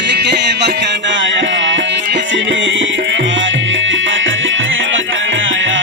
बदल के बकनाया ऋषिनी तारीख बदल के बकनाया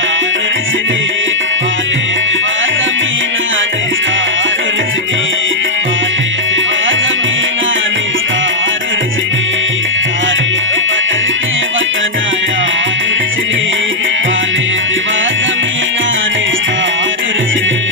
ऋषिनी वाले दिवा जमीना निसार ऋषिनी वाले दिवा जमीना निसार ऋषिनी तारीख बदल के बकनाया ऋषिनी वाले दिवा जमीना निसार ऋषिनी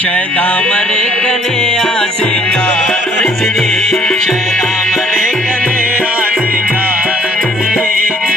शैदा मरे कने आसिकार ऋषिनी शैदा मरे कने आसिकार ऋषिनी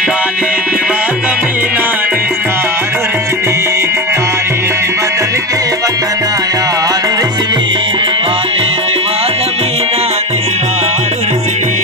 वाले दिवा जमीना निसार ऋषिनी तारीख बदल के बकनाया ऋषिनी वाले दिवा जमीना निसार ऋषिनी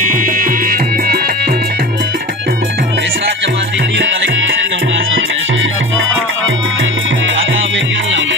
इसरा जमा दिल्ली वाले किसे नंगा समझे आता में क्या नाम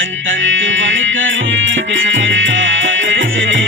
अंतंत बढ़कर ओटक पंकार ऋषिनी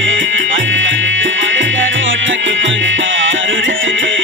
अंतंत बढ़कर ओटक पंकार ऋषिनी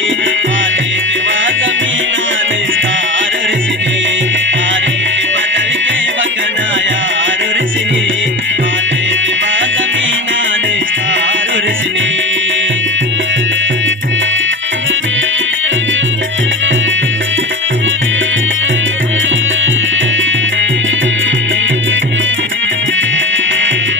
वाले दिवा जमीना निसार ऋषिनी तारीख बदल के बकनाया ऋषिनी वाले दिवा जमीना निसार ऋषिनी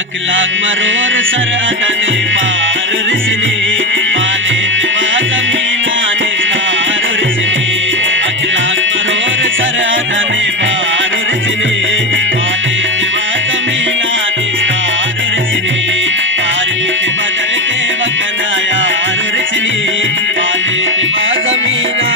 अखलाक मरोर सर अदने पार ऋषिनी वाले दिवा जमीना निसार ऋषिनी अखलाक मरोर सर अदने पार ऋषिनी वाले दिवा जमीना निसार ऋषिनी तारीख बदल के बकनाया ऋषिनी वाले दिवा जमीना